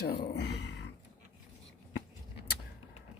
So,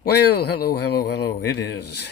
well, hello. It is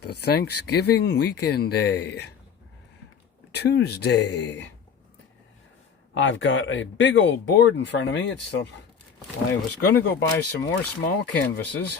the Thanksgiving weekend day, Tuesday. I've got a big old board in front of me. I was going to go buy some more small canvases,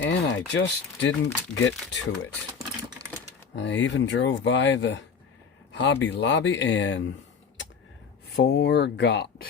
and I just didn't get to it. I even drove by the Hobby Lobby and forgot.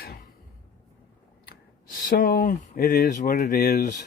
So, it is what it is,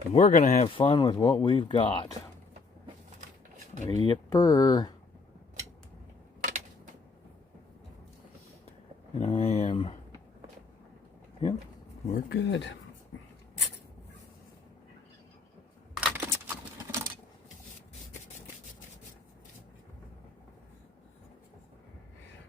and we're going to have fun with what we've got. Yipper. And yep, we're good.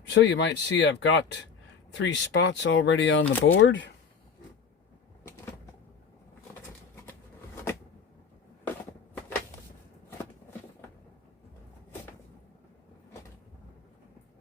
So you might see I've got 3 spots already on the board.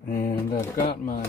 And I've got my,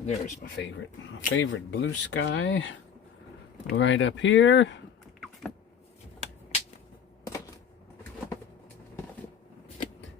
there's my favorite blue sky right up here.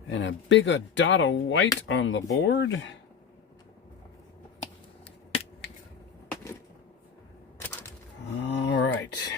And a big dot of white on the board. All right.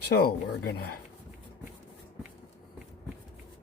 So we're gonna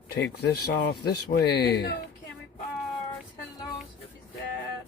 take this off this way. Hello, candy bars. Hello, Snoopy's dad.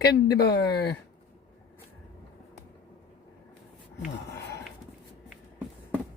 Candy bar.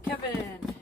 Kevin.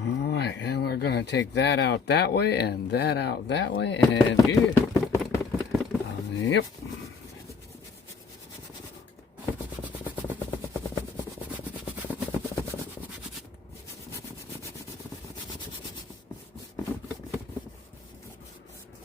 Alright, and we're going to take that out that way and that out that way, and here. Yep.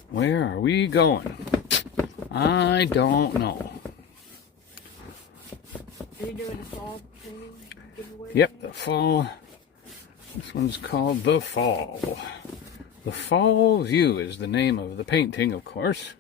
Where are we going? I don't know. Are you doing a fall painting giveaway? Yep, the fall. This one's called The Fall. The Fall View is the name of the painting, of course.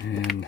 And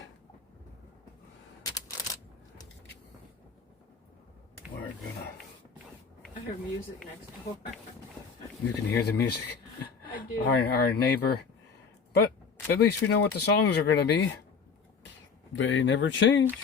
we're gonna... I hear music next door. You can hear the music. I do. Our neighbor. But at least we know what the songs are going to be. They never change.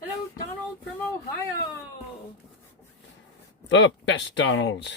Hello, Donald from Ohio. The best Donalds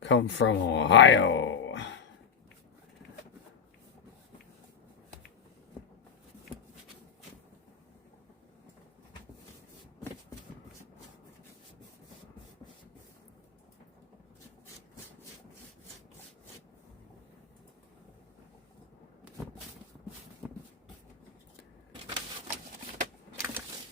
come from Ohio.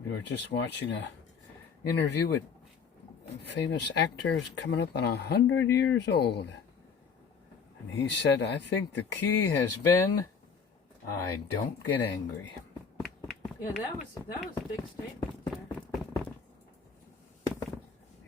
We were just watching a interview with famous actors coming up on 100 years old. And he said, I think the key has been, I don't get angry. Yeah, that was a big statement there.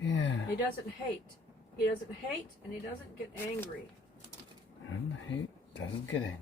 Yeah. He doesn't hate. He doesn't hate, and he doesn't get angry. Doesn't hate, doesn't get angry.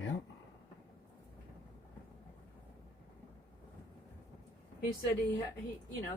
Yep. He said he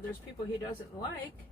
there's people he doesn't like,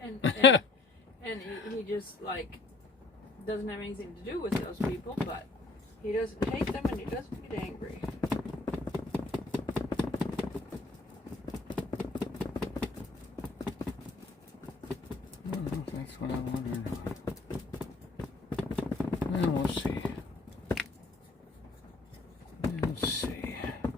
and he just like doesn't have anything to do with those people, but he doesn't hate them and he doesn't get angry. Well, that's what I wondered. Well, we'll see. We'll see.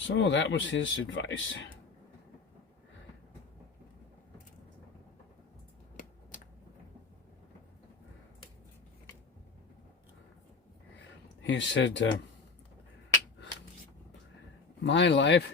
So that was his advice. He said, my life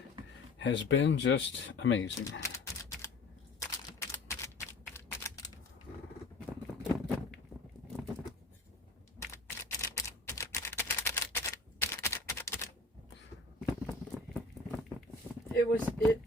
has been just amazing.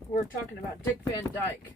We're talking about Dick Van Dyke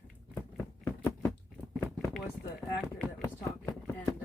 was the actor that was talking, and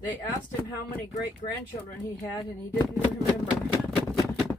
they asked him how many great-grandchildren he had, and he didn't even remember.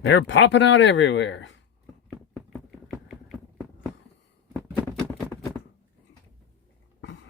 They're popping out everywhere.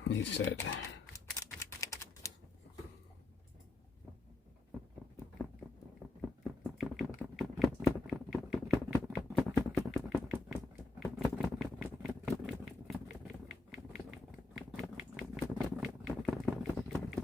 He said.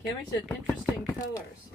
Cammy said, interesting colors.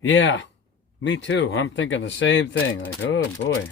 Yeah, me too. I'm thinking the same thing. Like, oh boy,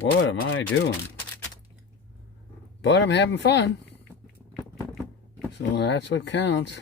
what am I doing? But I'm having fun. So that's what counts.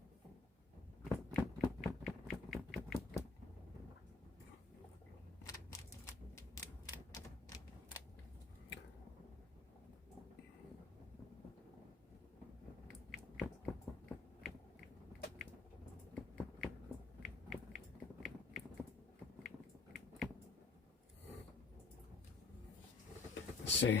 Let's see.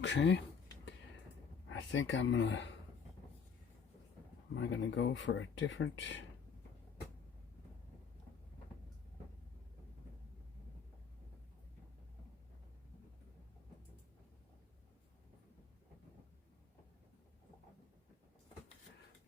Okay. I think am I gonna go for a different.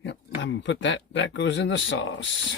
Yep, I'm gonna put that goes in the sauce.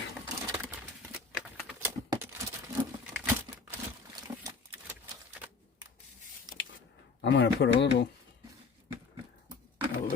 I'm gonna put a little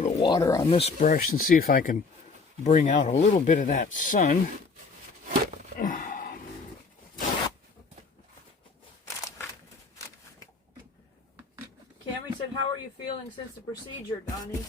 water on this brush and see if I can bring out a little bit of that sun. Cammy said, how are you feeling since the procedure, Donnie?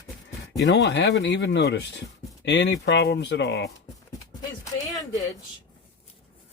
You know, I haven't even noticed any problems at all. His bandage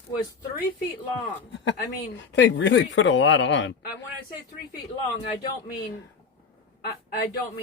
was 3 feet long. I mean, they really put a lot on. When I say 3 feet long, I don't mean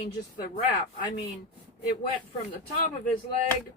just the wrap. I mean, it went from the top of his leg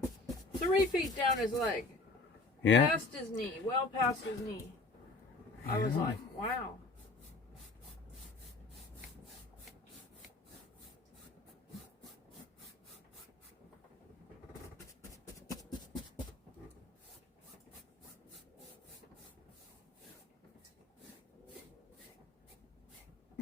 3 feet down his leg. Yeah. Past his knee, well past his knee. I was like, wow.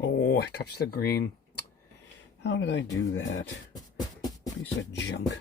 Oh, I touched the green. How did I do that? Piece of junk.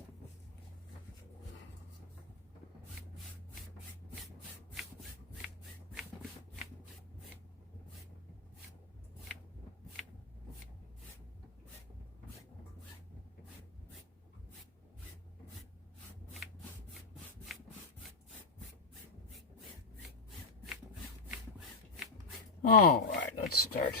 All right, let's start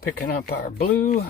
picking up our blue.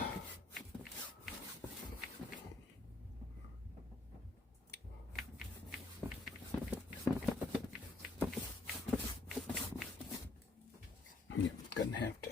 You're gonna have to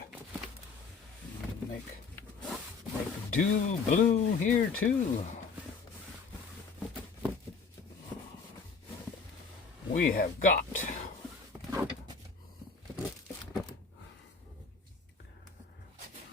make do blue here too. We have got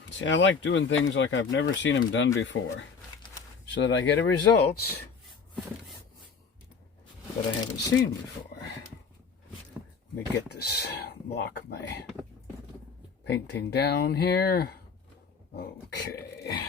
see, I like doing things like I've never seen them done before, so that I get a results that I haven't seen before. Let me get this, lock my painting down here. Okay.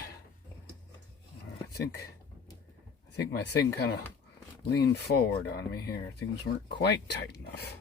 think my thing kind of leaned forward on me here. Things weren't quite tight enough.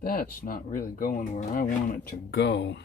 That's not really going where I want it to go.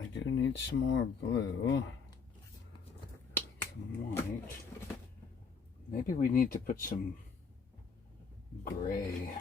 I do need some more blue, some white. Maybe we need to put some gray.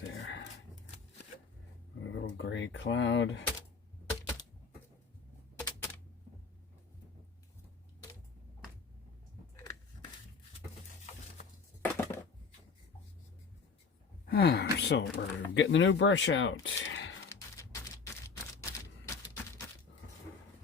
There. A little gray cloud. So we're getting the new brush out.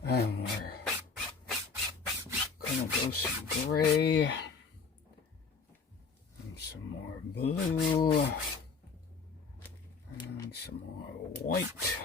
And we're gonna go some gray and some more blue and some more white.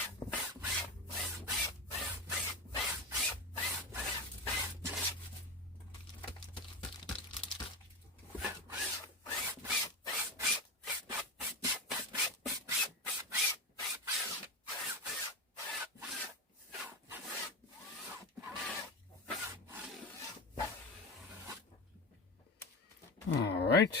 All right,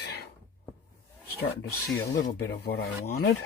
starting to see a little bit of what I wanted.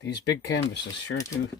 These big canvases sure do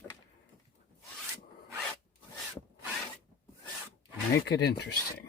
make it interesting.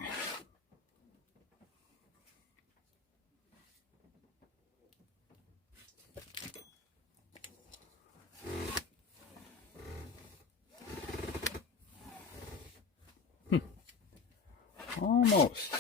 Almost.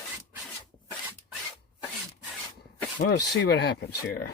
Well, let's see what happens here.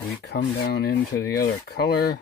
We come down into the other color.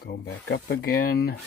Go back up again.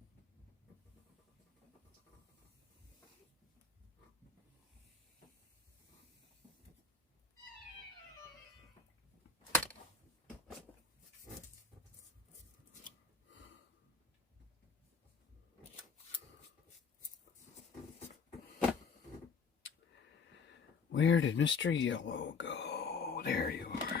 Where did Mr. Yellow go? There you are.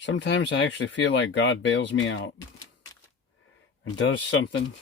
Sometimes I actually feel like God bails me out and does something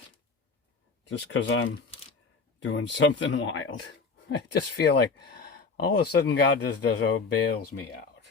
just because I'm doing something wild. I just feel like all of a sudden God just bails me out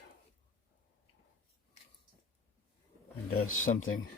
and does something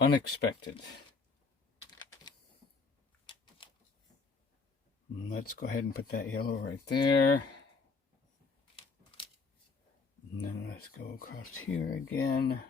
unexpected. And let's go ahead and put that yellow right there. And then let's go across here again.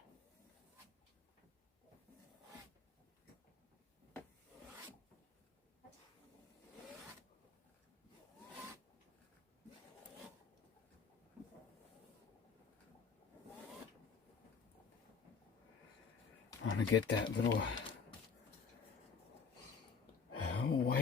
I want to get that little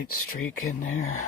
white streak in there.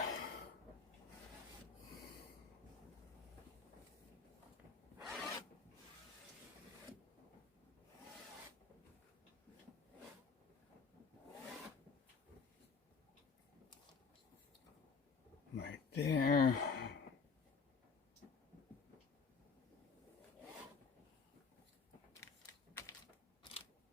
Right there.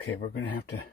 Okay, we're going to have to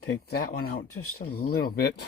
take that one out just a little bit.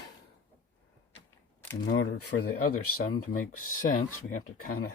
In order for the other sun to make sense, we have to kind of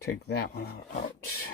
take that one out.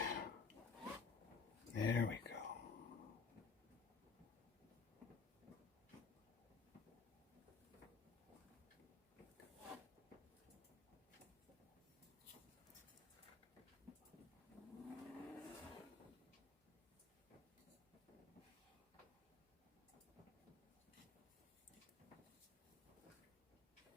There we go.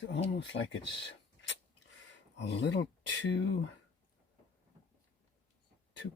It's almost like it's a little too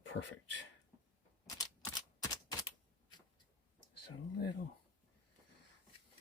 perfect. It's a little,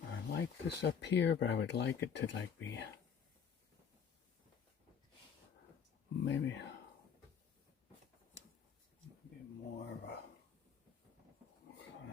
I like this up here, but I would like it to like be maybe more of a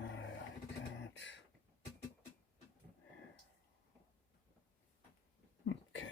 like that. Okay.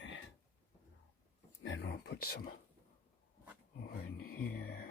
Then we'll put some over in here.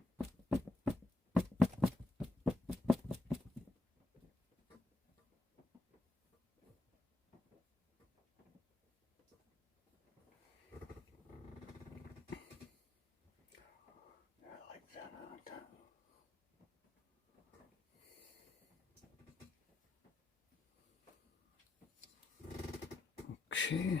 Okay.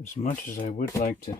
As much as I would like to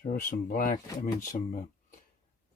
throw some some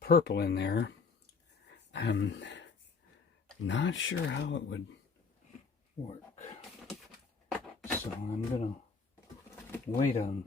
purple in there, I'm not sure how it would work. So I'm gonna wait on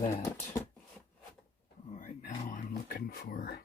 that. All right, now I'm looking for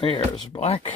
there's black.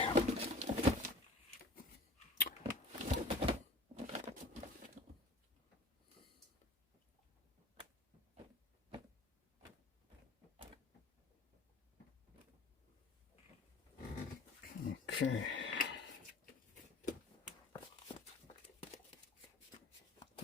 Okay.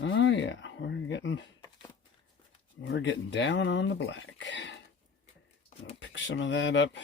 Oh yeah, we're getting down on the black. I'll pick some of that up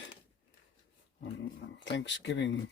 on Thanksgiving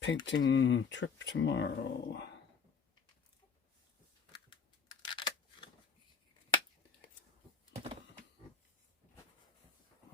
painting trip tomorrow.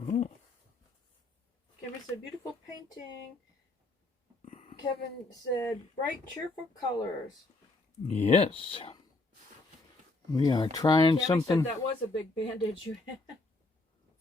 Oh. Kevin said, beautiful painting. Kevin said, bright, cheerful colors. Yes. We are trying Tammy something. said that was a big bandage you had.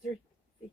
3 feet.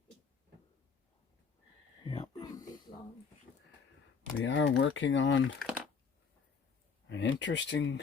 Yeah. 3 feet long. We are working on an interesting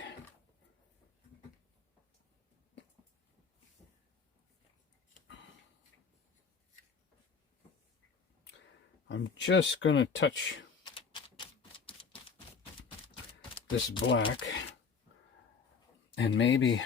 I'm just going to touch this black, and maybe,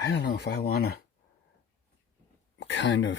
I don't know if I want to kind of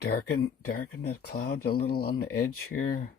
darken the clouds a little on the edge here,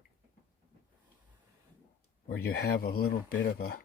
where you have a little bit of a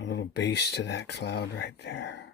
little base to that cloud right there.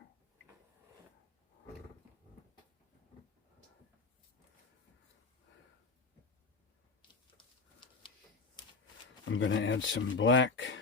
I'm going to add some black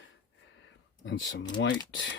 and some white.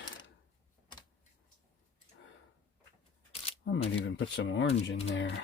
I might even put some orange in there.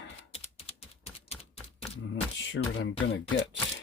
I'm not sure what I'm going to get,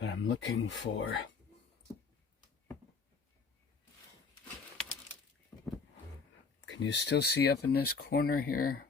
but I'm looking for Can you still see up in this corner here?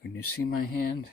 Can you see my hand?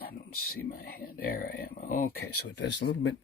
I don't see my hand. There I am. Okay, so it does a little bit.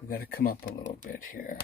We've got to come up a little bit here.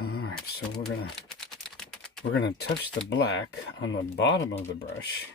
Alright, so we're gonna touch the black on the bottom of the brush,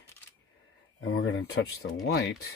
and we're gonna touch the white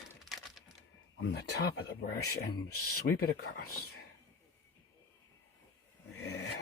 on the top of the brush and sweep it across. Yeah.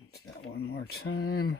Let's do that one more time.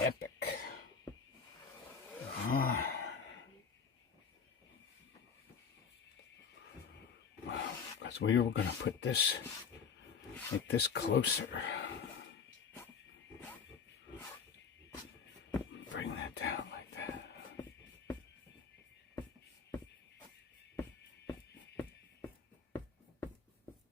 Epic. Because we were going to put this, make this closer. Bring that down like that.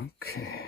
Okay.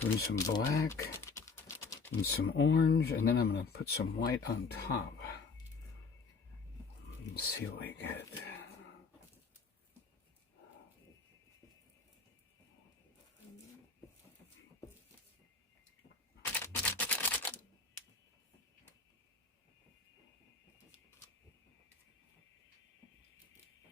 Doing some black and some orange, and then I'm going to put some white on top. Let's see what we get.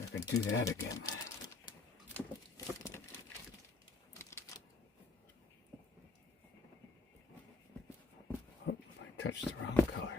I could do that again. Oh, I touched the wrong color.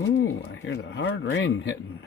Ooh, I hear the hard rain hitting.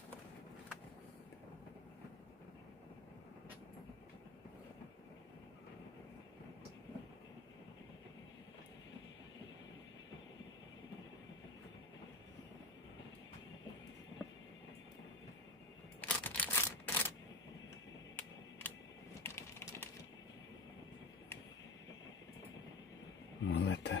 We'll let the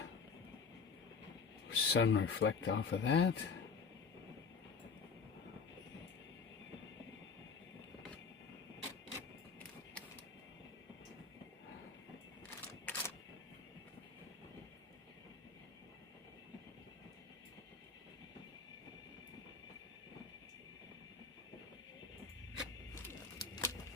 sun reflect off of that.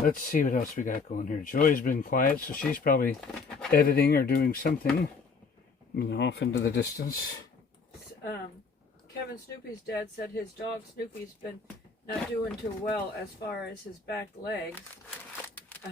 Let's see what else we got going here. Joy's been quiet, so she's probably editing or doing something, you know, off into the distance. Kevin Snoopy's dad said his dog Snoopy's been not doing too well as far as his back legs.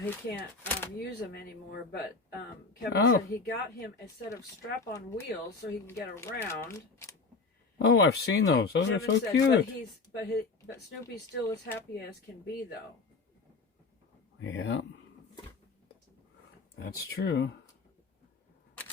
He can't use them anymore, but Kevin said he got him a set of strap-on wheels so he can get around. Oh, I've seen those. Those Kevin are so said, cute. But Snoopy's still as happy as can be, though. Yeah, that's true.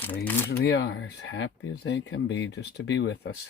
They usually are as happy as they can be just to be with us.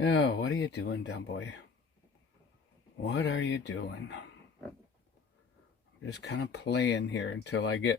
Oh, what are you doing, dumb boy? What are you doing? I'm just kind of playing here until I get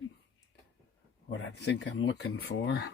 what I think I'm looking for.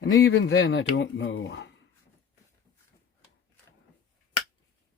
And even then, I don't know.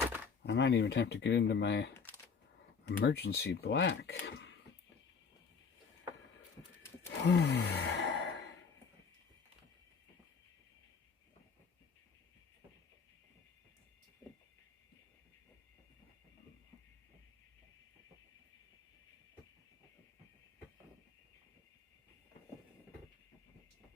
I might even have to get into my emergency black.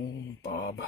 Oh, Bob.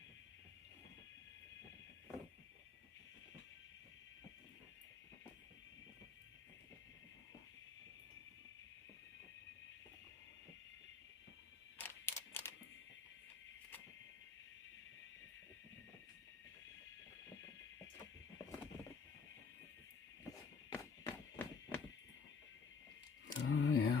Oh, yeah.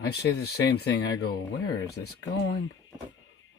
I say the same thing. I go, where is this going?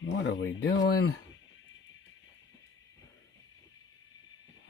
What are we doing?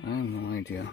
I have no idea.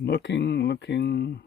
Looking.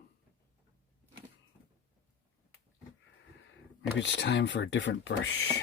Maybe it's time for a different brush.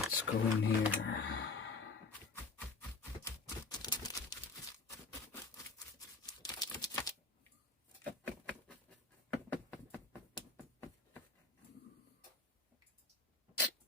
Let's go in here.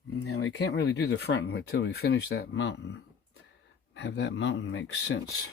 Now we can't really do the front until we finish that mountain. Have that mountain make sense.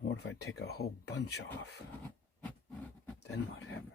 What if I take a whole bunch off? Then what happens?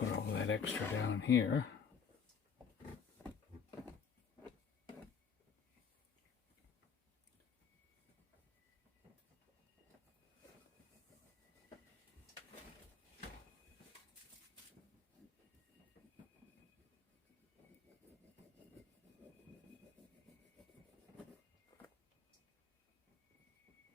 Put all that extra down here.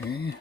Okay.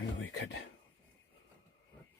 Maybe we could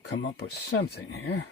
come up with something here.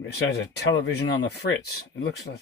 Besides a television on the fritz. It looks like...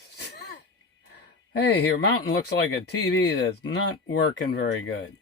Hey, your mountain looks like a TV that's not working very good.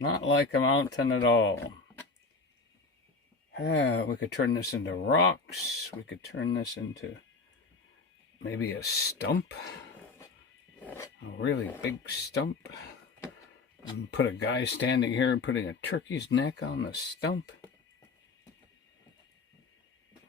Not like a mountain at all. We could turn this into rocks. We could turn this into maybe a stump. A really big stump. And put a guy standing here and putting a turkey's neck on the stump.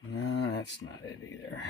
No, that's not it either.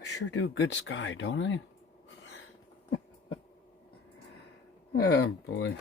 I sure do good sky, don't I? Oh boy.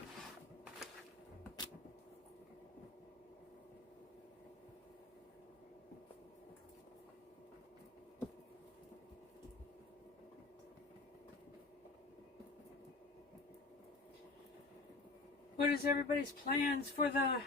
What is everybody's plans for the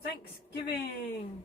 Thanksgiving?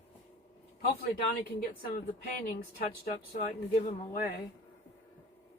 Hopefully Donnie can get some of the paintings touched up so I can give them away.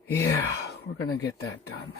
Yeah, we're going to get that done.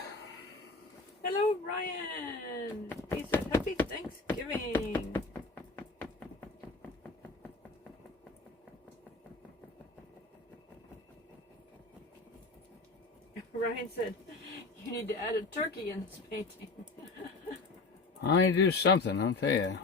Hello, Ryan. He said, Happy Thanksgiving. Ryan said, you need to add a turkey in this painting. I do something, I'll tell you.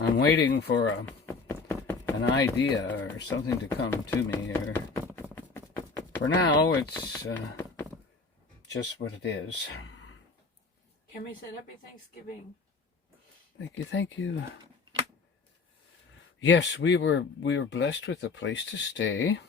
I'm waiting for an idea or something to come to me here. For now, it's just what it is. Kimmy said, Happy Thanksgiving. Thank you, thank you. Yes, we were blessed with a place to stay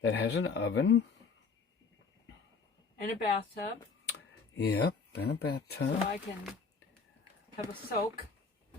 that has an oven. And a bathtub. Yep, and a bathtub. So I can have a soak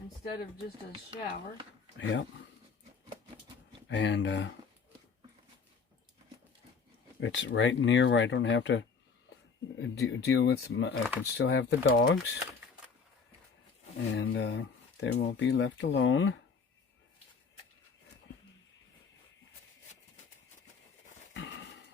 instead of just a shower. Yep. And it's right near where I don't have to deal with, I can still have the dogs. And they won't be left alone.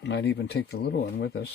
Might even take the little one with us.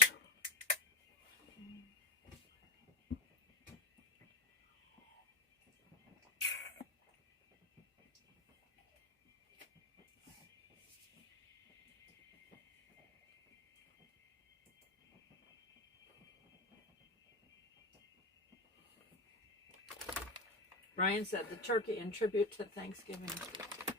Ryan said the turkey in tribute to Thanksgiving.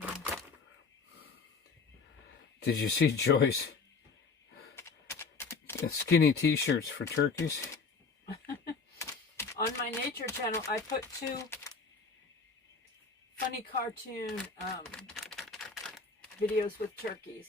Yeah. Did you see Joyce? Skinny t-shirts for turkeys. On my nature channel, I put 2 funny cartoon videos with turkeys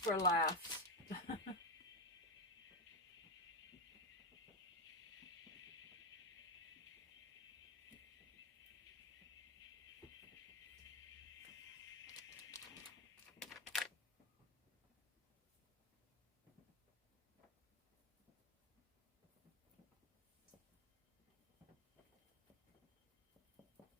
for laughs.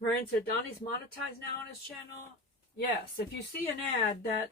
Ryan said, Donnie's monetized now on his channel. Yes, if you see an ad that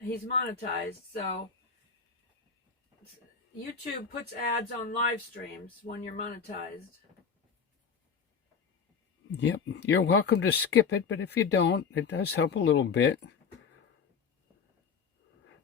he's monetized, so YouTube puts ads on live streams when you're monetized. Yep, you're welcome to skip it, but if you don't, it does help a little bit.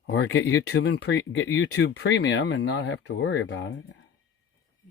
Or get YouTube Premium and not have to worry about it.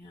Yeah.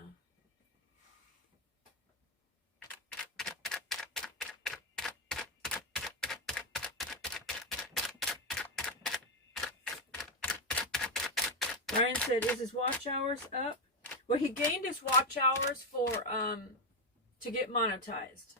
Ryan said, is his watch hours up? Well, he gained his watch hours for to get monetized.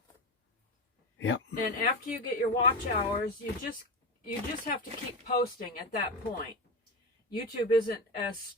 Yep. And after you get your watch hours, you just have to keep posting at that point. YouTube isn't as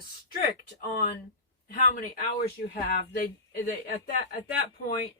strict on how many hours you have. They at that point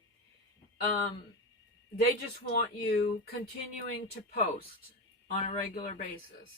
they just want you continuing to post on a regular basis.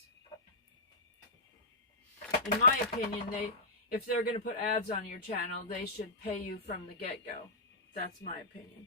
In my opinion, if they're going to put ads on your channel, they should pay you from the get-go. That's my opinion.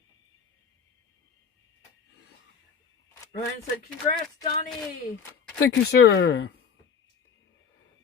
Ryan said, congrats, Donnie! Thank you, sir.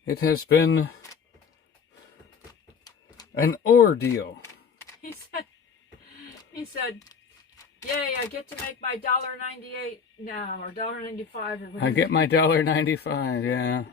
It has been an ordeal. He said, yay, I get to make my $1.98 now, or $1.95. I get my $1.95, yeah.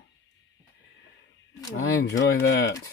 I enjoy that.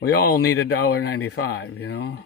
We all need $1.95, you know.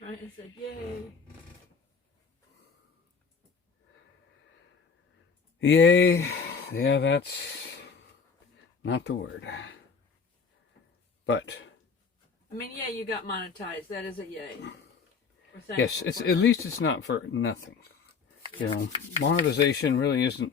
Ryan said, "Yay." Yay. Yeah, that's not the word. But I mean, yeah, you got monetized. That is a yay. yes, it's at least it's not for nothing. You know, monetization really isn't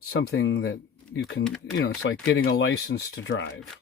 something that you can, you know, it's like getting a license to drive.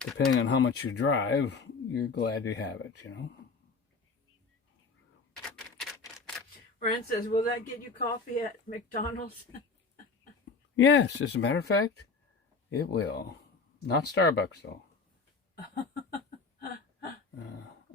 Depending on how much you drive, you're glad you have it, you know. Ryan says, "Will that get you coffee at McDonald's?" Yes, as a matter of fact, it will. Not Starbucks, though.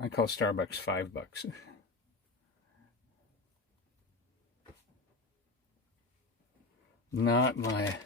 I call Starbucks $5. Not my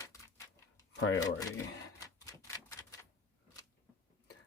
priority.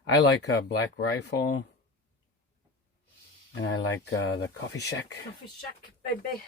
I like Black Rifle, and I like the Coffee Shack. Coffee Shack, baby.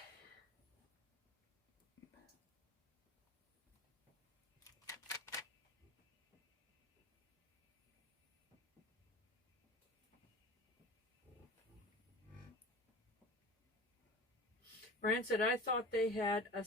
Brian said, "I thought they had a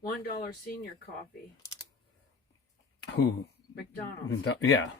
$1 senior coffee." Who? McDonald's. Yeah.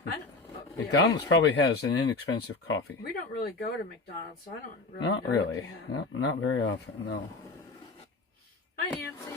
McDonald's probably has an inexpensive coffee. We don't really go to McDonald's, so I don't really Not know really. What they have. No, not very often, no. Hi, Nancy.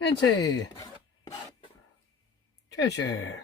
Nancy! Treasure!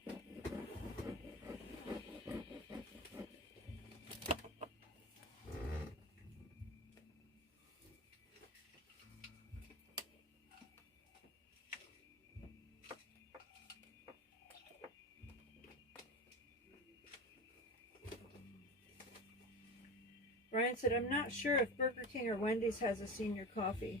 Ryan said, "I'm not sure if Burger King or Wendy's has a senior coffee."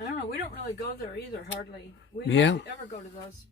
I don't know. We don't really go there either, hardly. We hardly ever go to those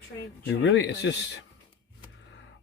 train It's just,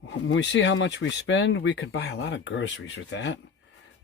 when we see how much we spend, we could buy a lot of groceries with that.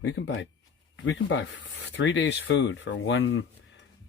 We can buy 3 days food for one.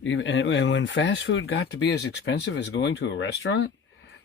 And when fast food got to be as expensive as going to a restaurant,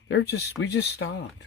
we just stopped.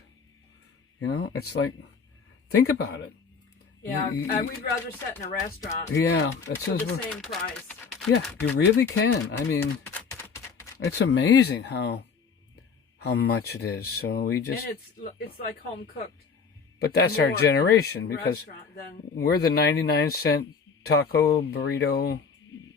You know, it's like, think about it. Yeah, we'd rather sit in a restaurant. Yeah, that's for the same price. Yeah, you really can. I mean, it's amazing how much it is. So we just, and it's like home cooked. But that's our generation, because we're the 99-cent taco burrito,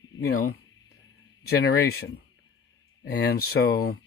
you know, generation. And so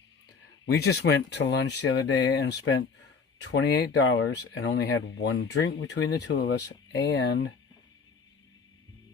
we just went to lunch the other day and spent $28 and only had one drink between the two of us and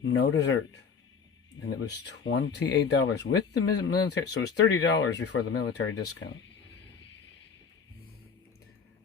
no dessert. And it was $28 with the military. So it was $30 before the military discount.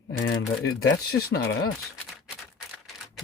And that's just not us.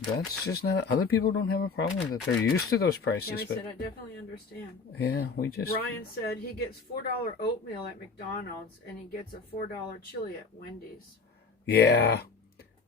That's just not. Other people don't have a problem with it. They're used to those prices. Yeah, said, "I definitely understand." Yeah, we just. Ryan said he gets $4 oatmeal at McDonald's and he gets a $4 chili at Wendy's. Yeah,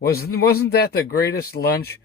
wasn't that the greatest lunch?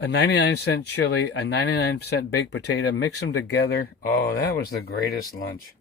A 99-cent chili, a 99-cent baked potato, mix them together. Oh, that was the greatest lunch.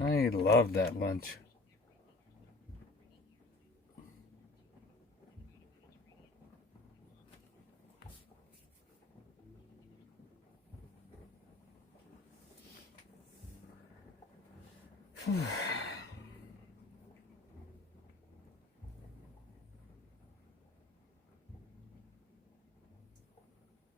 I loved that lunch.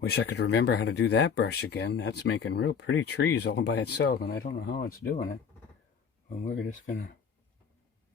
Wish I could remember how to do that brush again. That's making real pretty trees all by itself, and I don't know how it's doing it. Well, we're just gonna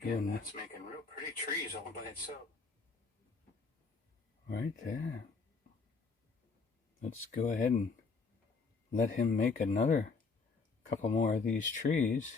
give that's making real pretty trees all by itself. Right there. Let's go ahead and let him make another couple more of these trees.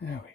There we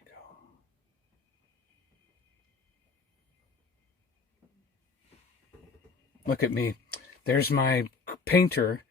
go. Look at me. There's my painter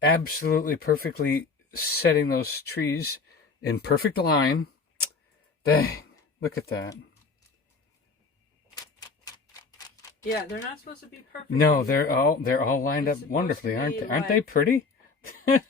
absolutely perfectly setting those trees in perfect line. Dang, look at that. Yeah, they're not supposed to be perfect. No, they're all lined up wonderfully, aren't they? Aren't they pretty?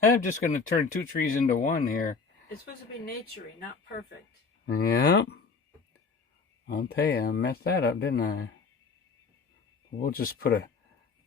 I'm just going to turn 2 trees into one here. It's supposed to be naturey, not perfect. Yeah. I'll tell you, I messed that up, didn't I? We'll just put a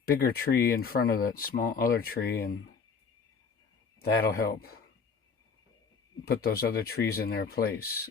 bigger tree in front of that small other tree, and that'll help put those other trees in their place.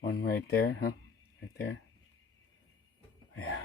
One right there, huh? Right there. Yeah.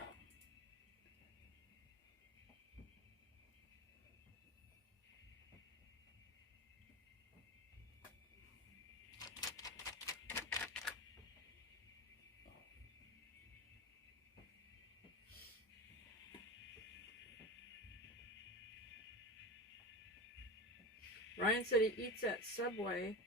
Ryan said he eats at Subway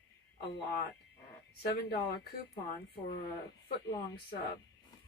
a lot. $7 coupon for a foot-long sub.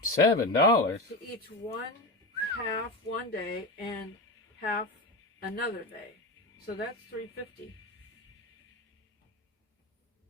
$7? He eats one half one day and half another day. So that's $3.50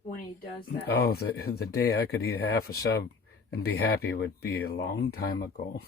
when he does that. Oh, the day I could eat half a sub and be happy would be a long time ago.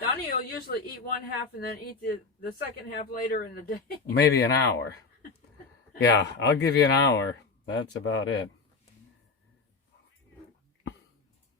Donnie will usually eat one half and then eat the second half later in the day. Maybe an hour. Yeah, I'll give you an hour. That's about it.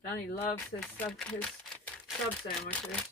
Donnie loves his sub sandwiches.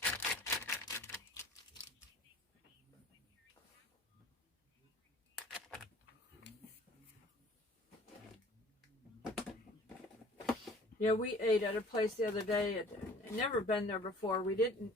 Yeah, we ate at a place the other day. I'd never been there before. We didn't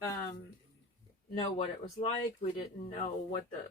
know what it was like. We didn't know what the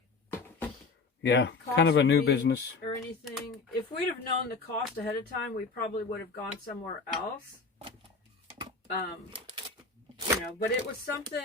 kind of a new business or anything. If we'd have known the cost ahead of time, we probably would have gone somewhere else. But it was something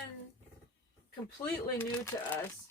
completely new to us.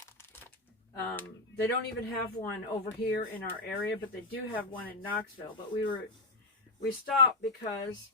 They don't even have one over here in our area, but they do have one in Knoxville. But we stopped because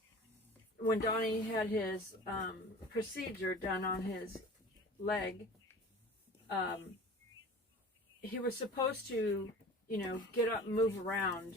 when Donnie had his procedure done on his leg, he was supposed to, get up and move around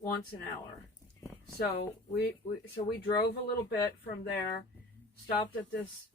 once an hour. So we drove a little bit from there, stopped at this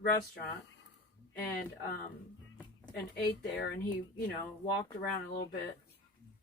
restaurant, and ate there. And he, walked around a little bit,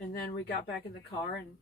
and then we got back in the car and,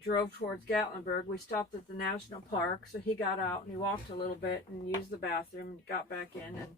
drove towards Gatlinburg. We stopped at the national park, so he got out and he walked a little bit and used the bathroom and got back in, and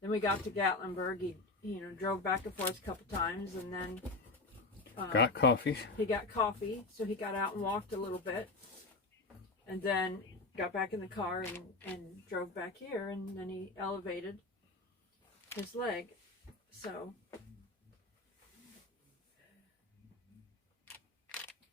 then we got to Gatlinburg. He, drove back and forth a couple times, and then got coffee. He got coffee, so he got out and walked a little bit, and then got back in the car and drove back here, and then he elevated his leg. So,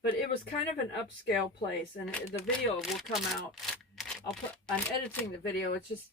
but it was kind of an upscale place, and the video will come out. I'm editing the video. It's just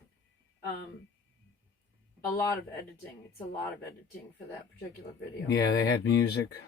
a lot of editing. It's a lot of editing for that particular video. Yeah, they had music.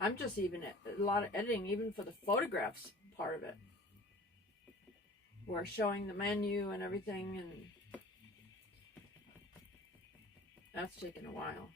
I'm just even a lot of editing even for the photographs part of it. We're showing the menu and everything, and that's taken a while.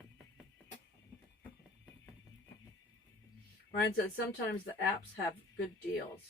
Ryan said sometimes the apps have good deals.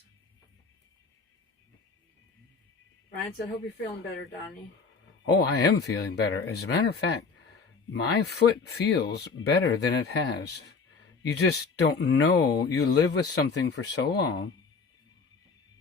Ryan said, hope you're feeling better, Donnie. Oh, I am feeling better. As a matter of fact, my foot feels better than it has. You just don't know. You live with something for so long,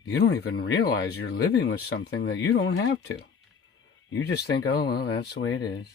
you don't even realize you're living with something that you don't have to. You just think, oh, well, that's the way it is.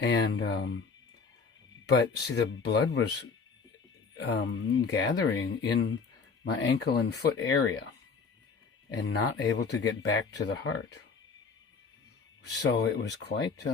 And But see, the blood was gathering in my ankle and foot area and not able to get back to the heart. So it was quite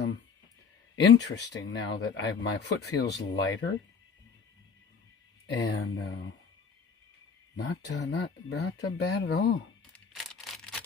interesting now that my foot feels lighter and not bad at all.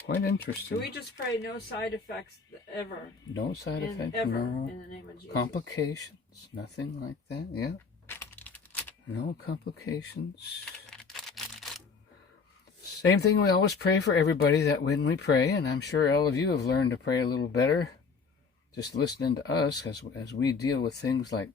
Quite interesting. So we just pray no side effects ever. No side effects, ever, no in the name of Jesus. Complications, nothing like that, yeah. No complications. Same thing we always pray for everybody that when we pray, and I'm sure all of you have learned to pray a little better, just listening to us as we deal with things like,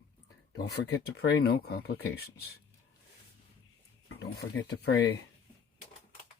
don't forget to pray no complications. Don't forget to pray,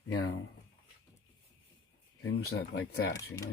you know, things like that, you know,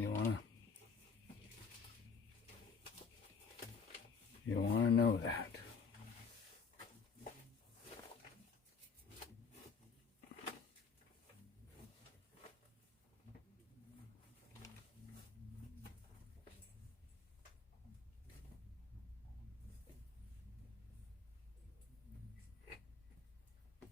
you wanna know that.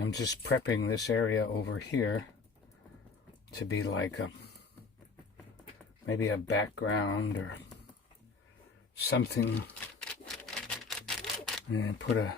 I'm just prepping this area over here to be like maybe a background or something, and put a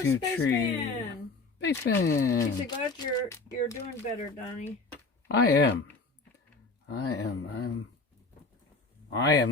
few trees. Spaceman. He's glad you're doing better, Donny. I am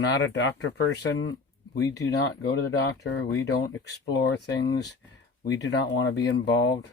not a doctor person. We do not go to the doctor. We don't explore things. We do not want to be involved.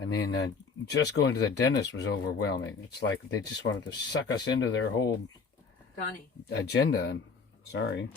I mean, just going to the dentist was overwhelming. It's like they just wanted to suck us into their whole Donny. agenda. I'm sorry.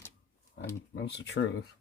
That's the truth.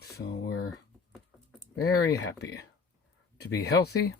So we're very happy to be healthy.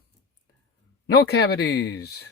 No cavities.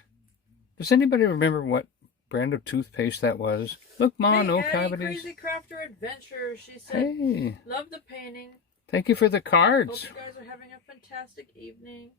Does anybody remember what brand of toothpaste that was? Look, Ma, no cavities. Crazy Crafter Adventure. She said, hey. Love the painting. Thank you for the cards. Hope you guys are having a fantastic evening.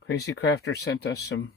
Crazy Crafter sent us some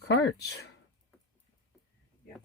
cards. Yeah.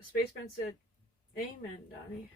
Spaceman said, Amen, Donny.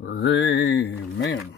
Amen.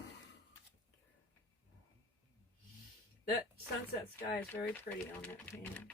That sunset sky is very pretty on that painting.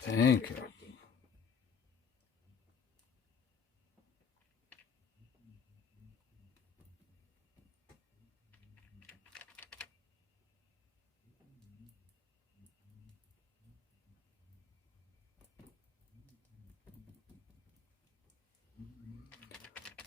Thank you. Pretty.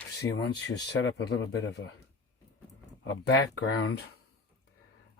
See, once you set up a little bit of a background,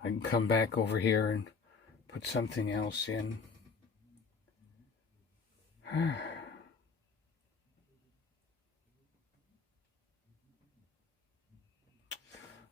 I can come back over here and put something else in.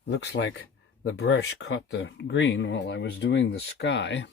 Looks like the brush caught the green while I was doing the sky,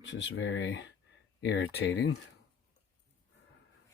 which is very irritating.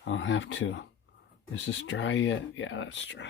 I'll have to... Is this dry yet? Yeah, that's dry.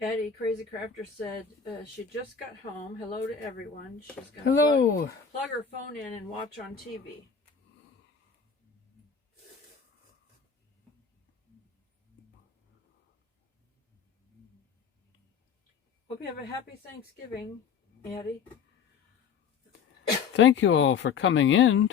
Eddie, Crazy Crafter, said she just got home. Hello to everyone. She's going to plug her phone in and watch on TV. Hope you have a happy Thanksgiving, Eddie. Thank you all for coming in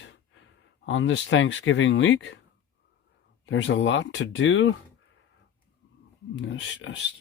on this Thanksgiving week. There's a lot to do.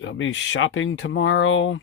I'll be shopping tomorrow.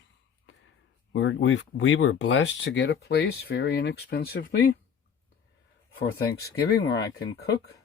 We were blessed to get a place very inexpensively for Thanksgiving where I can cook.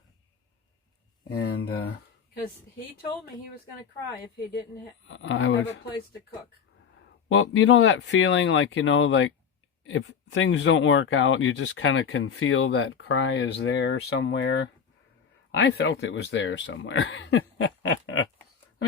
And because he told me he was going to cry if he didn't have a place to cook. Well, you know that feeling like, you know, like if things don't work out, you just kind of can feel that cry is there somewhere. I felt it was there somewhere. I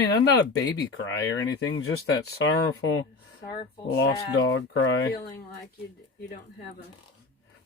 mean, I'm not a baby cry or anything, just that sorrowful, lost sad dog cry. feeling like you don't have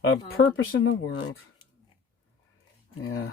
A purpose in the world. Yeah.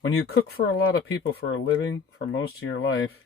When you cook for a lot of people for a living for most of your life,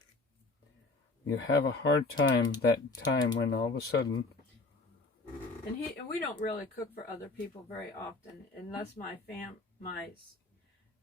you have a hard time that time when all of a sudden. And we don't really cook for other people very often, unless my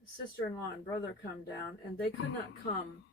sister-in-law and brother come down, and they could not come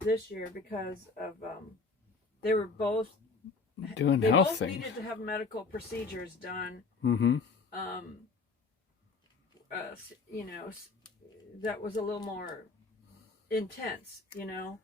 this year because of they were both doing they health both things. needed to have medical procedures done. Mm-hmm. You know, that was a little more intense, you know,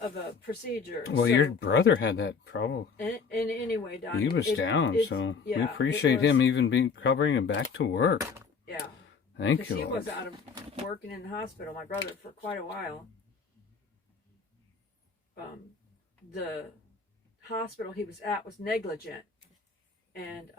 of a procedure. Well, so, your brother had that trouble. And anyway, Don, He was down, so yeah, we appreciate him even covering him back to work. Yeah. Thank you, He Lord. was out of working in the hospital, my brother, for quite a while. The hospital he was at was negligent, and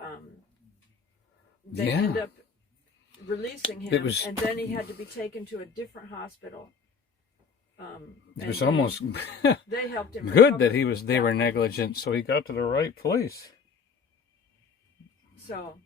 they ended up releasing him, and then he had to be taken to a different hospital. It was almost they helped him good recover. that they were negligent, so he got to the right place. So,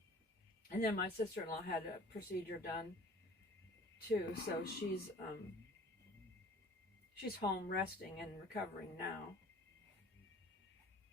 and then my sister-in-law had a procedure done too, so she's home resting and recovering now.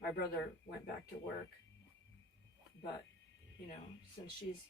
My brother went back to work, but you know, since she's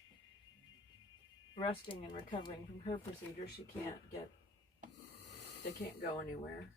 resting and recovering from her procedure, they can't go anywhere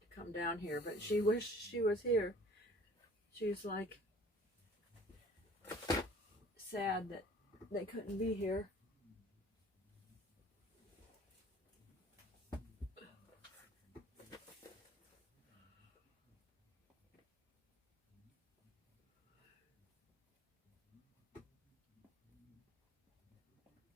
to come down here, but she wished she was here. She's like sad that they couldn't be here.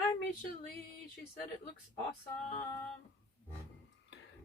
Hi, Misha Lee. She said it looks awesome.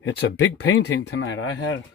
It's a big painting tonight. I had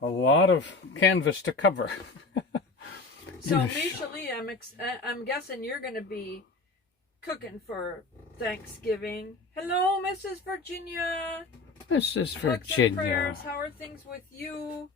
a lot of canvas to cover. So, Misha Lee, I'm guessing you're going to be cooking for Thanksgiving. Hello, Mrs. Virginia. Mrs. Virginia. Hugs and prayers. How are things with you?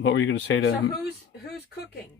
What were you going to say to him? So who's cooking?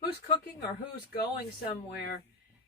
Who's cooking or who's going somewhere?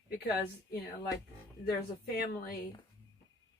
Because, you know, like there's a family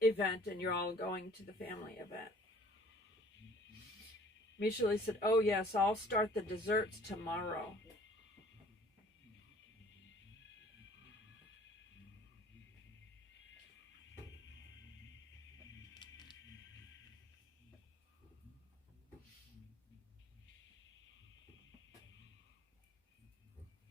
event and you're all going to the family event. Misha Lee said, oh yes, I'll start the desserts tomorrow.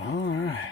All right.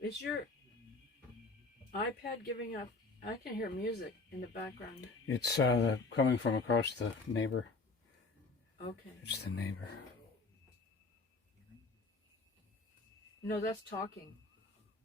Is your iPad giving up? I can hear music in the background. It's coming from across the neighbor. Okay. It's the neighbor. No, that's talking.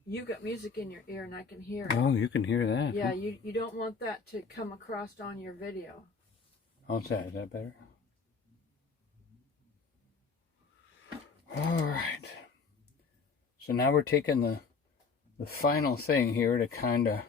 You got music in your ear and I can hear it. Oh, you can hear that. Yeah, huh? you don't want that to come across on your video. How's that? Is that better? All right. So now we're taking the final thing here to kind of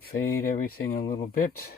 fade everything a little bit.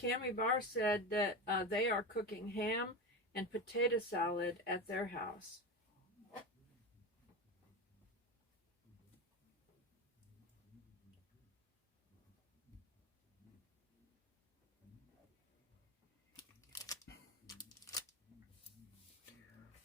Cami Barr said that they are cooking ham and potato salad at their house.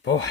Boy,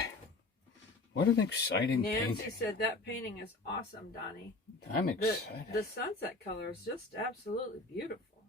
What an exciting Nancy painting. said that painting is awesome, Donnie. I'm excited. The sunset color is just absolutely beautiful.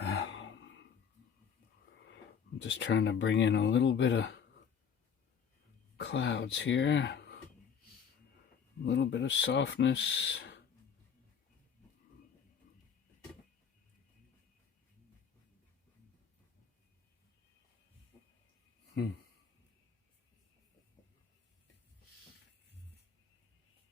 I'm just trying to bring in a little bit of clouds here. A little bit of softness.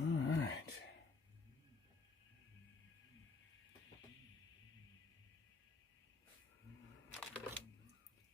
All right.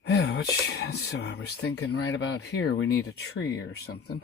Yeah, so I was thinking right about here we need a tree or something.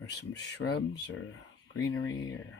Or some shrubs or greenery or...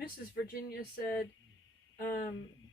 Mrs. Virginia said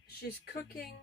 she's cooking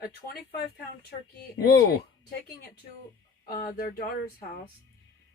a 25-pound turkey and taking it to their daughter's house.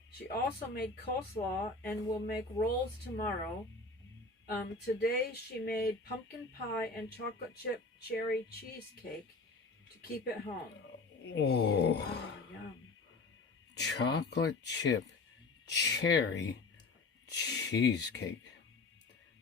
She also made coleslaw and will make rolls tomorrow. Today she made pumpkin pie and chocolate chip cherry cheesecake to keep at home. Oh, yum. Chocolate chip cherry cheesecake.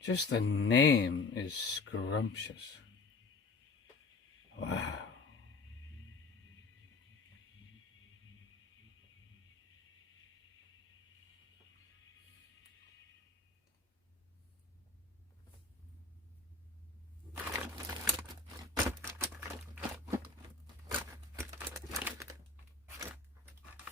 Just the name is scrumptious. Wow.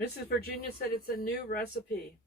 Mrs. Virginia said it's a new recipe.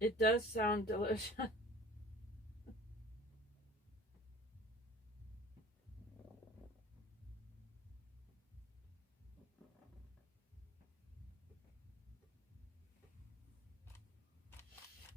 It does sound delicious.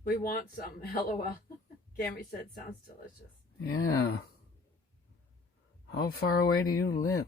We want some. LOL. Cammy said sounds delicious. Yeah. How far away do you live?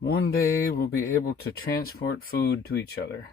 One day we'll be able to transport food to each other.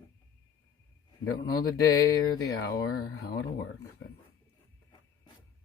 I don't know the day or the hour, how it'll work, but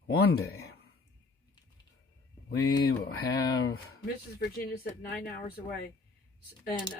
one day we will have... Mrs. Virginia said 9 hours away. And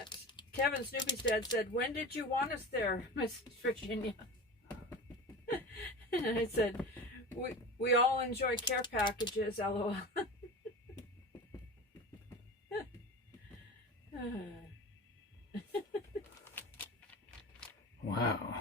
Kevin Snoopy's dad said, when did you want us there, Mrs. Virginia? And I said, we all enjoy care packages, LOL. Wow.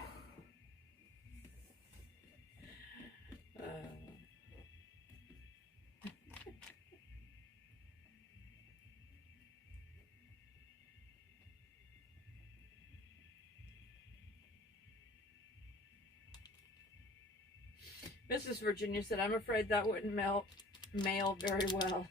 Mrs. Virginia said, I'm afraid that wouldn't mail very well.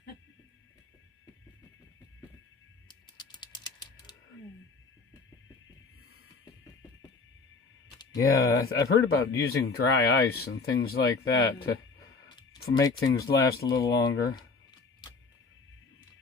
Yeah, I've heard about using dry ice and things like that to make things last a little longer.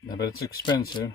But it's expensive,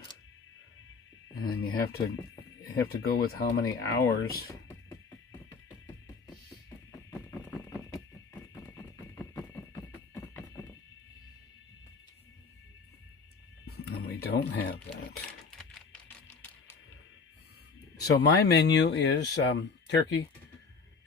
and you have to go with how many hours. And we don't have that. So my menu is turkey,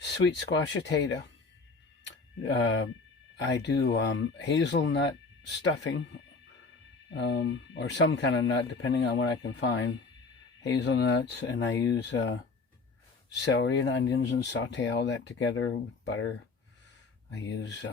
sweet squash potato. I do hazelnut stuffing, or some kind of nut, depending on what I can find. Hazelnuts, and I use celery and onions and saute all that together with butter. I use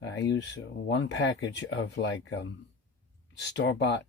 1 package of like store-bought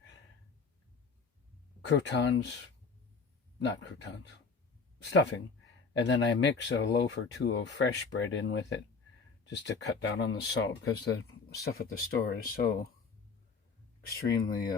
stuffing, and then I mix a loaf or two of fresh bread in with it just to cut down on the salt, because the stuff at the store is so extremely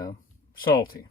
salty.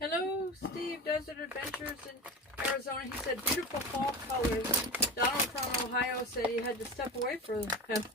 Hello, Steve, Desert Adventures in Arizona. He said, beautiful fall colors. Donald from Ohio said he had to step away for a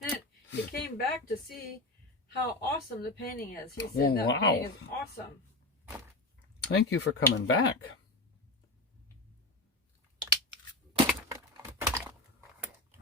minute. He came back to see how awesome the painting is. He said that painting is awesome. Thank you for coming back.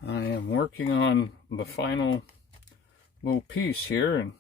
I am working on the final little piece here, and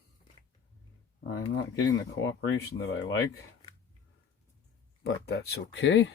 I'm not getting the cooperation that I like, but that's okay.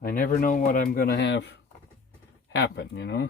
I never know what I'm going to have happen, you know.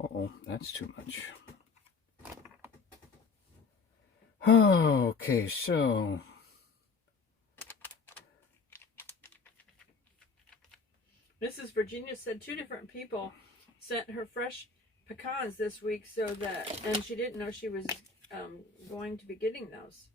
Uh-oh, that's too much. Okay, so Mrs. Virginia said 2 different people sent her fresh pecans this week, and she didn't know she was going to be getting those.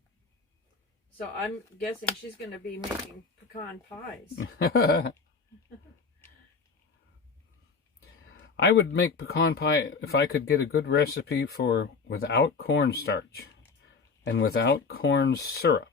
So I'm guessing she's going to be making pecan pies. I would make pecan pie if I could get a good recipe for without cornstarch and without corn syrup.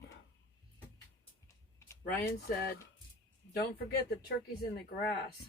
Ryan said, don't forget the turkeys in the grass.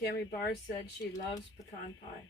Cami Barr said she loves pecan pie.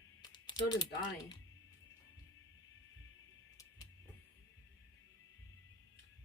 So does Donnie.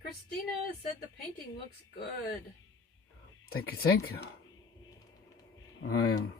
Christina said the painting looks good. Thank you, thank you. I am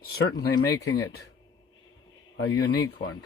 certainly making it a unique one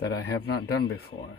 that I have not done before.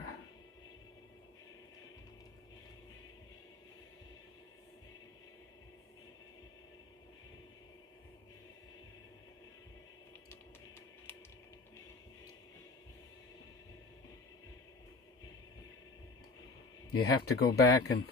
You have to go back and,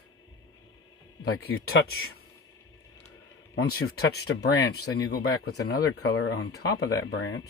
like, you touch, once you've touched a branch, then you go back with another color on top of that branch.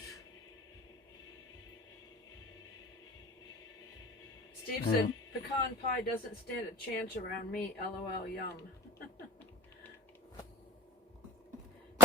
Steve said, pecan pie doesn't stand a chance around me, LOL, yum.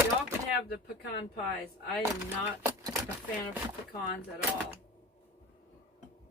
Y'all can have the pecan pies. I am not a fan of pecans at all.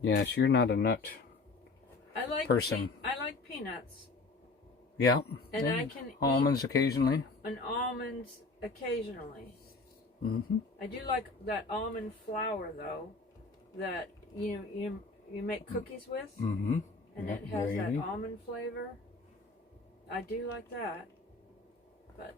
Yes, you're not a nut person. I like peanuts. Yeah. And I can almonds occasionally. And almonds occasionally. Mm-hmm. I do like that almond flour though, that you make cookies with, mm-hmm. and it has that almond flavor. I do like that, but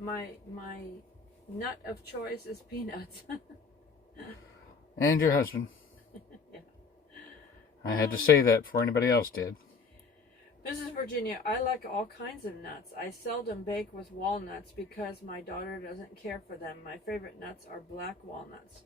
my nut of choice is peanuts. And your husband. Yeah. I had to say that before anybody else did. Mrs. Virginia, I like all kinds of nuts. I seldom bake with walnuts because my daughter doesn't care for them. My favorite nuts are black walnuts.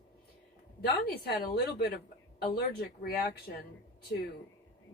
Donnie's had a little bit of allergic reaction to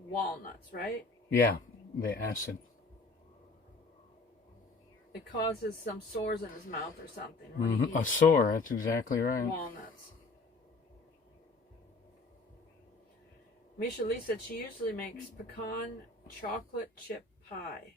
walnuts, right? Yeah, the acid. It causes some sores in his mouth or something. Mm-hmm. A sore, that's exactly right. Walnuts. Misha Lee said she usually makes pecan chocolate chip pie.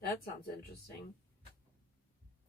That sounds interesting.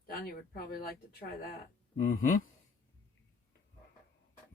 Donnie would probably like to try that. Mm-hmm.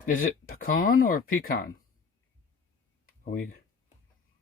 Is it pecan or pecan?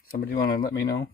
Somebody want to let me know?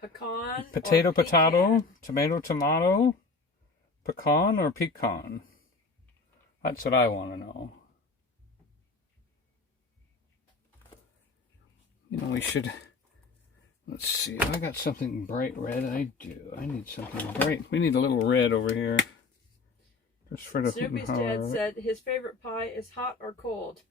Pecan. Potato, or pecan. potato, tomato, tomato, pecan or pecan? That's what I want to know. You know, we should, let's see, I got something bright red. I do. I need something bright. We need a little red over here. Just for the Snoopy's dad said his favorite pie is hot or cold.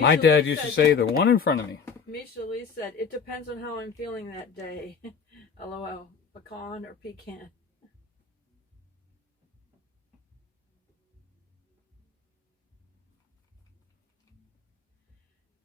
My dad used to say the one in front of me. Misha Lee said, it depends on how I'm feeling that day. LOL. Pecan or pecan.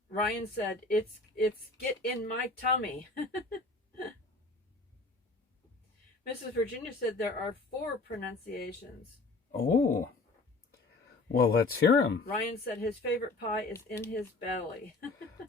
Ryan said, it's get in my tummy. Mrs. Virginia said there are 4 pronunciations. Oh. Well, let's hear them. Ryan said his favorite pie is in his belly.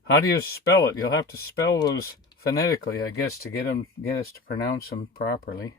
How do you spell it? You'll have to spell those phonetically, I guess, to get us to pronounce them properly.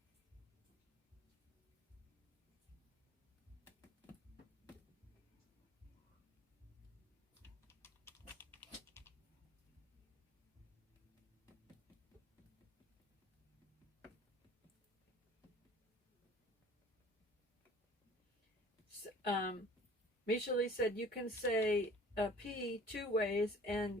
Misha Lee said you can say P 2 ways and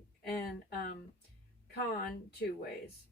con 2 ways.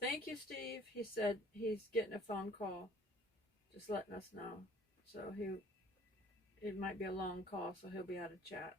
Thank you, Steve. He said he's getting a phone call, just letting us know. So it might be a long call, so he'll be out of chat.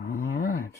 All right.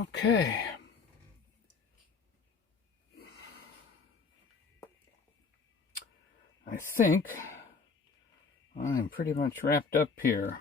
Okay. I think I'm pretty much wrapped up here.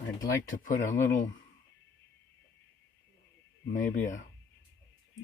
I'd like to put a little, maybe a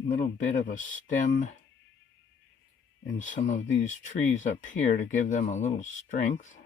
little bit of a stem in some of these trees up here to give them a little strength.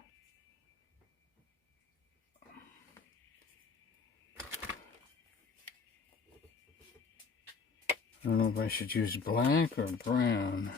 I don't know if I should use black or brown.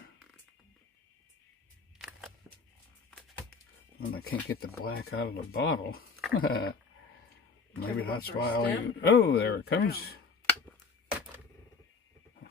Well, I can't get the black out of the bottle. Maybe that's why I'll use... Oh, there it comes.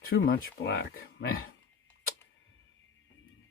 Too much black. Man.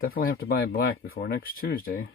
Definitely have to buy black before next Tuesday.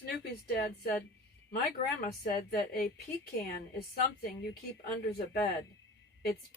Snoopy's dad said, my grandma said that a pecan is something you keep under the bed. It's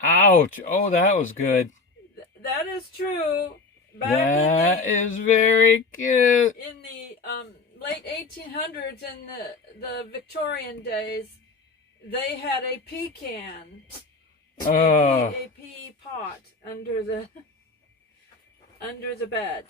Ouch. Oh, that was good. That is true. That is very cute. In the late 1800s and the Victorian days, they had a pecan, a pea pot under the bed.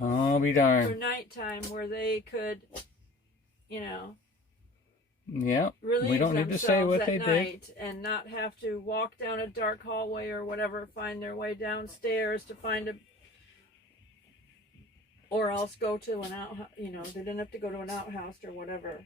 I'll be darned. For nighttime, where they could, Yeah, relieve we don't need to say what they did. And not have to walk down a dark hallway or whatever, find their way downstairs to find or else go to an out, they didn't have to go to an outhouse or whatever,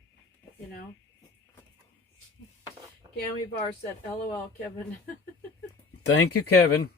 Gammy Bar said, LOL, Kevin. Thank you, Kevin.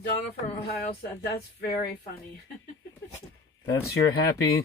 Donna from Ohio said, that's very funny. That's your happy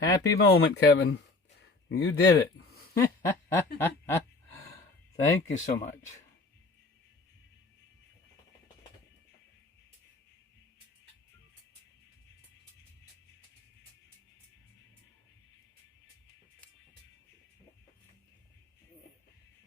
moment, Kevin. You did it. Thank you so much.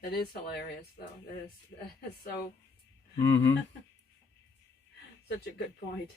It is hilarious, though. That is so... Such a good point.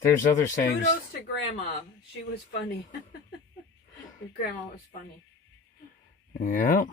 There's other sayings. Kudos to Grandma. She was funny. Your grandma was funny. Yeah.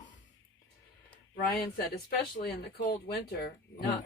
Ryan said, especially in the cold winter, not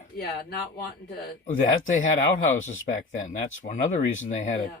wanting to... That they had outhouses back then. That's one other reason they had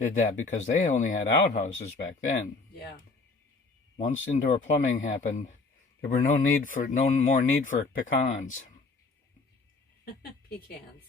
did that, because they only had outhouses back then. Yeah. Once indoor plumbing happened, there were no more need for pecans. Pecans.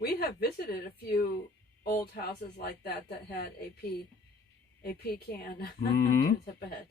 We have visited a few old houses like that had a pecan Mm-hmm. to the bed.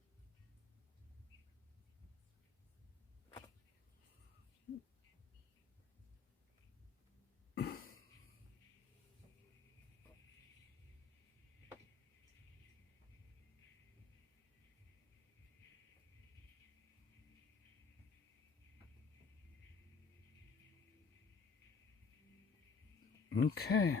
Okay.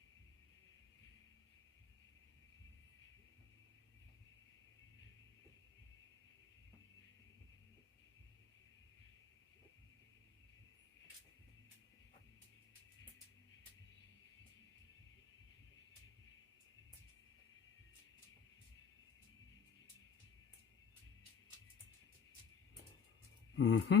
Mm-hmm.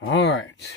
All right.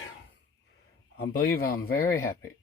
I believe I'm very happy.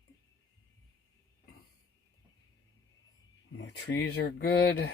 My trees are good.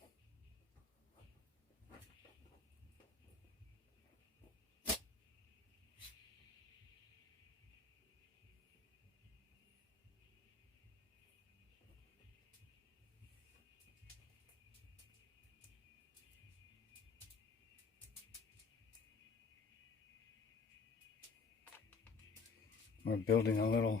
We're building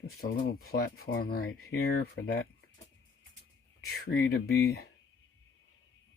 just a little platform right here for that tree to be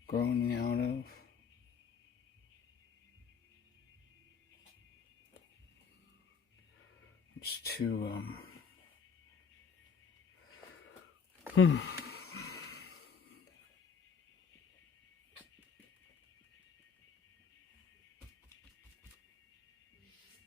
growing out of. It's to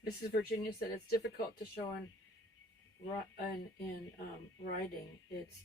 Mrs. Virginia said it's difficult to show in writing. It's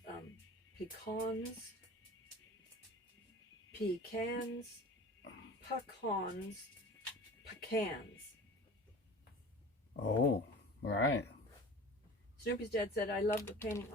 pecans, pecans. Oh, right. Snoopy's dad said, "I love the painting.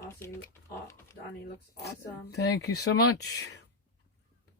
Donny looks awesome." Thank you so much.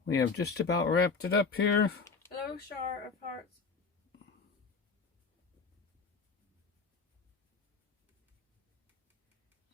We have just about wrapped it up here. Hello, Shar of Hearts.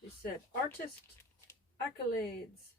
She said, "Artist accolades."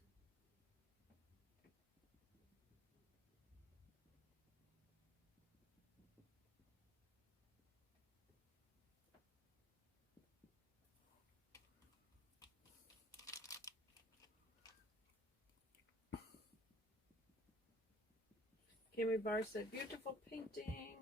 Kimmy Barr said, "Beautiful painting."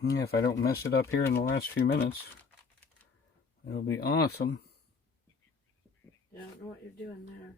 Yeah, if I don't mess it up here in the last few minutes, it'll be awesome. I don't know what you're doing there.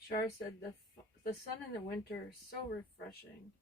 Shar said, the sun in the winter is so refreshing."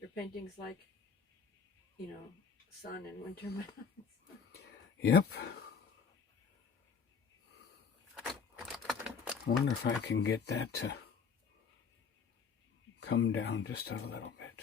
Your painting's like, sun and winter mountains. Yep. Wonder if I can get that to come down just a little bit.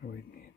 What do we need?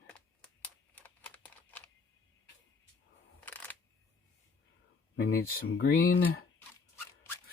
We need some green,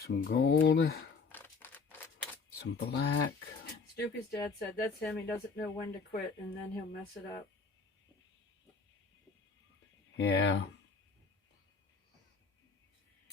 some gold, some black. Snoopy's dad said that's him. He doesn't know when to quit, and then he'll mess it up. Yeah.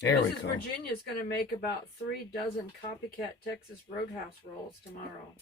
There we Mrs. go. Virginia's going to make about 3 dozen copycat Texas Roadhouse rolls tomorrow.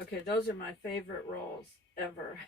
Okay, those are my favorite rolls ever.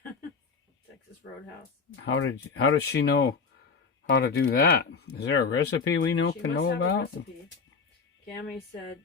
Texas Roadhouse. How does she know how to do that? Is there a recipe we She can must know have a about? recipe. Cammy said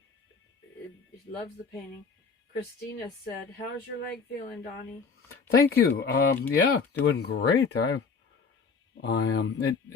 she loves the painting. Christina said, "How's your leg feeling, Donnie?" Thank you. Yeah, doing great. It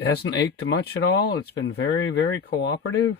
hasn't ached much at all. It's been very, very cooperative.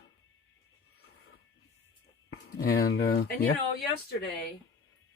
And And yeah. you know, yesterday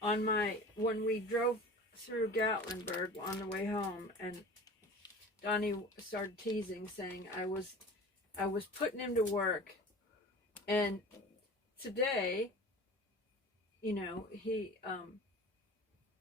when we drove through Gatlinburg on the way home, and Donnie started teasing, saying I was putting him to work, and today, you know, he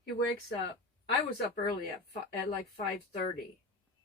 wakes up. I was up early at like 5:30,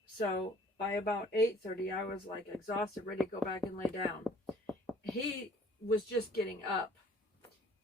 so by about 8:30, I was like exhausted, ready to go back and lay down. He was just getting up,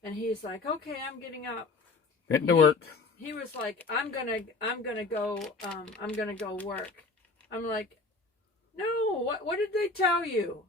and he's like, "Okay, I'm getting up." Getting to work. He was like, I'm gonna go work. I'm like, no, what did they tell you?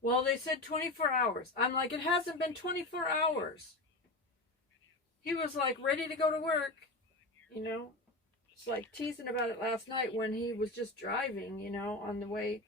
Well, they said 24 hours. I'm like, it hasn't been 24 hours. He was like ready to go to work, you know. It's like teasing about it last night when he was just driving, you know, on the way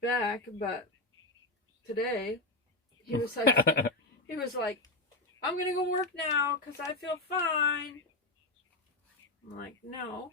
back. But today, he was like, I'm gonna go work now because I feel fine. I'm like, no.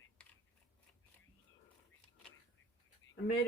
I made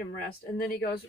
him rest, and then he goes,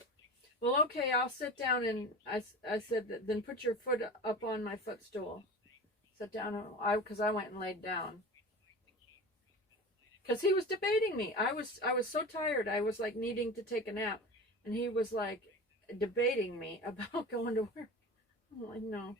well, okay, I'll sit down, and I said, then put your foot up on my footstool. Sit down, because I went and laid down. Because he was debating me. I was so tired. I was like needing to take a nap, and he was like debating me about going to work. I'm like, no.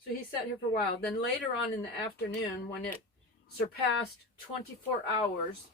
So he sat here for a while. Then later on in the afternoon, when it surpassed 24 hours,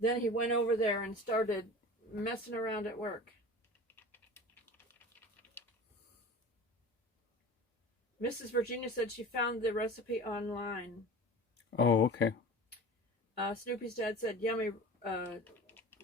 then he went over there and started messing around at work. Mrs. Virginia said she found the recipe online. Oh, okay. Snoopy's dad said yummy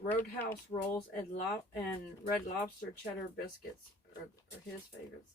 Roadhouse rolls and Red Lobster cheddar biscuits are his favorites.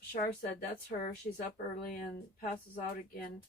Shar said that's her. She's up early and passes out again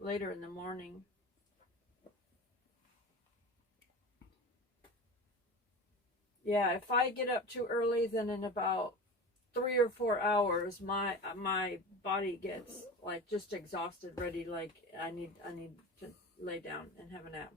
later in the morning. Yeah, if I get up too early, then in about 3 or 4 hours, my body gets like just exhausted, ready. Like I need to lay down and have a nap.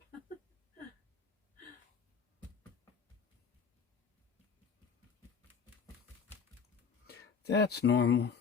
That's normal.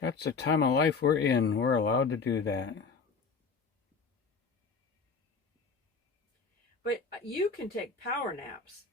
That's the time of life we're in. We're allowed to do that. But you can take power naps.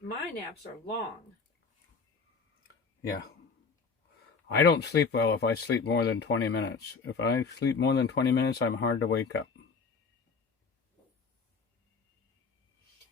My naps are long. Yeah. I don't sleep well if I sleep more than 20 minutes. If I sleep more than 20 minutes, I'm hard to wake up.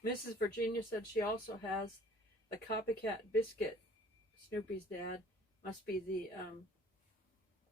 Mrs. Virginia said she also has the copycat biscuit. Snoopy's dad must be the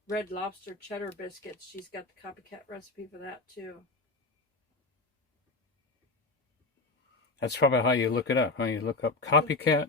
Red Lobster cheddar biscuits. She's got the copycat recipe for that too. That's probably how you look it up. How you look up copycat,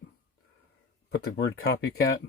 put the word copycat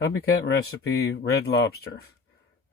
recipe, Red Lobster,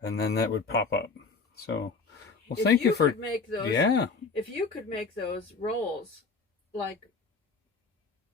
and then that would pop up. So, well, thank you for make those. Yeah. If you could make those rolls, like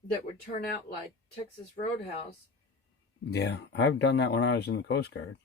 that would turn out like Texas Roadhouse. Yeah, I've done that when I was in the Coast Guard.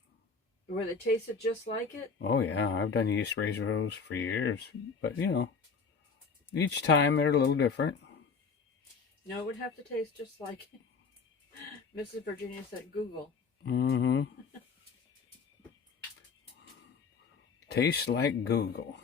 Where they tasted just like it? Oh, yeah, I've done yeast raised rolls for years. But, you know, each time they're a little different. No, it would have to taste just like it. Mrs. Virginia said Google. Mm-hmm. Tastes like Google.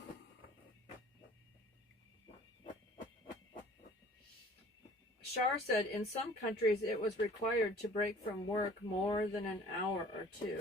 Shar said in some countries it was required to break from work more than an hour or two.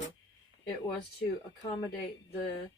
It was to accommodate the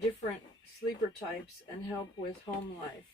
different sleeper types and help with home life.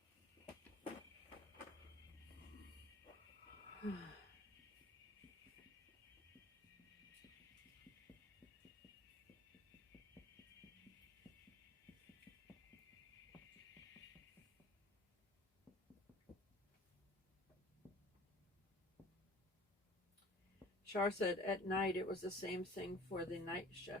Shar said at night it was the same thing for the night shift.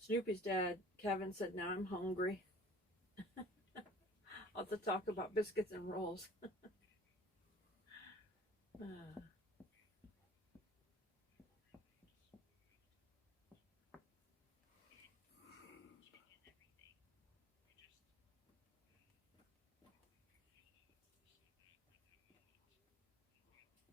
Snoopy's dad, Kevin, said, now I'm hungry. I'll have to talk about biscuits and rolls.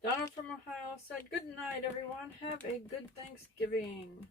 Donna from Ohio said, good night, everyone. Have a good Thanksgiving.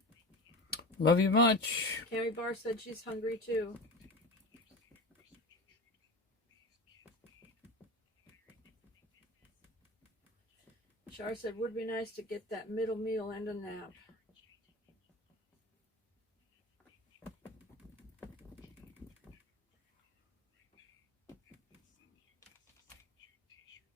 Love you much. Cammy Barr said she's hungry, too. Shar said, would be nice to get that middle meal and a nap.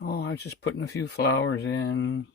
Oh, I was just putting a few flowers in.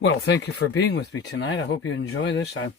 Well, thank you for being with me tonight. I hope you enjoy this. I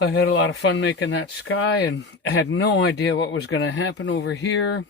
had a lot of fun making that sky and had no idea what was going to happen over here.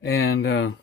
And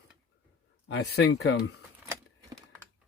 I think it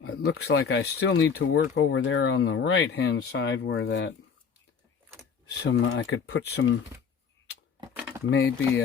looks like I still need to work over there on the right-hand side where that I could put some maybe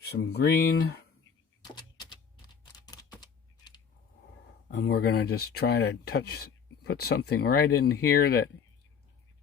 some green, and we're gonna just try to put something right in here that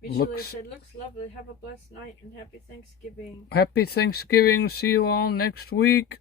looks lovely. Have a blessed night and happy Thanksgiving. Happy Thanksgiving. See you all next week.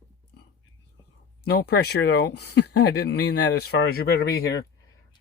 No pressure though. I didn't mean that as far as you better be here.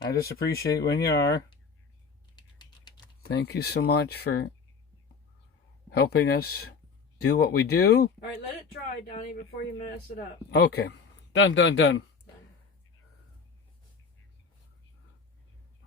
I just appreciate when you are. Thank you so much for helping us do what we do. All right, let it dry, Donnie, before you mess it up. Okay. Done.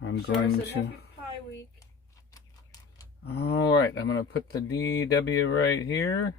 I'm going to... Happy Pie Week. All right, I'm going to put the DW right here.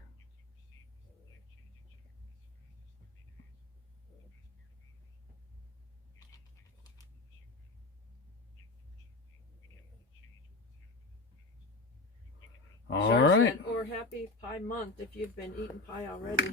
All right. Or happy pie month if you've been eating pie already.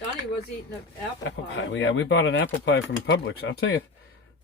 Donnie was eating an apple Apple pie. pie. Yeah, we bought an apple pie from Publix. I'll tell you,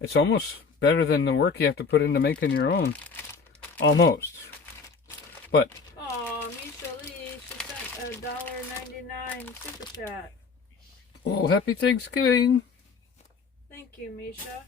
it's almost better than the work you have to put into making your own. Almost. But Oh, Misha Lee, she sent a $1.99 super chat. oh, happy Thanksgiving. Thank you, Misha.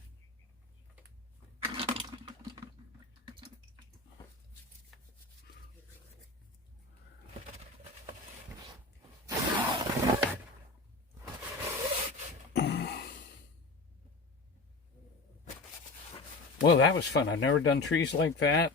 Well, that was fun. I've never done trees like that.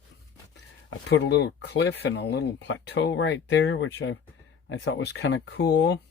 I put a little cliff and a little plateau right there, which I thought was kind of cool.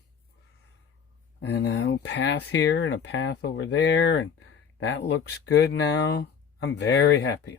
And a little path here and a path over there, and that looks good now. I'm very happy.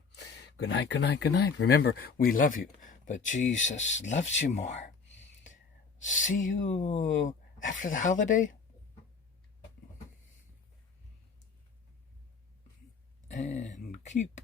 Good night, good night, good night. Remember, we love you, but Jesus loves you more. See you after the holiday. And keep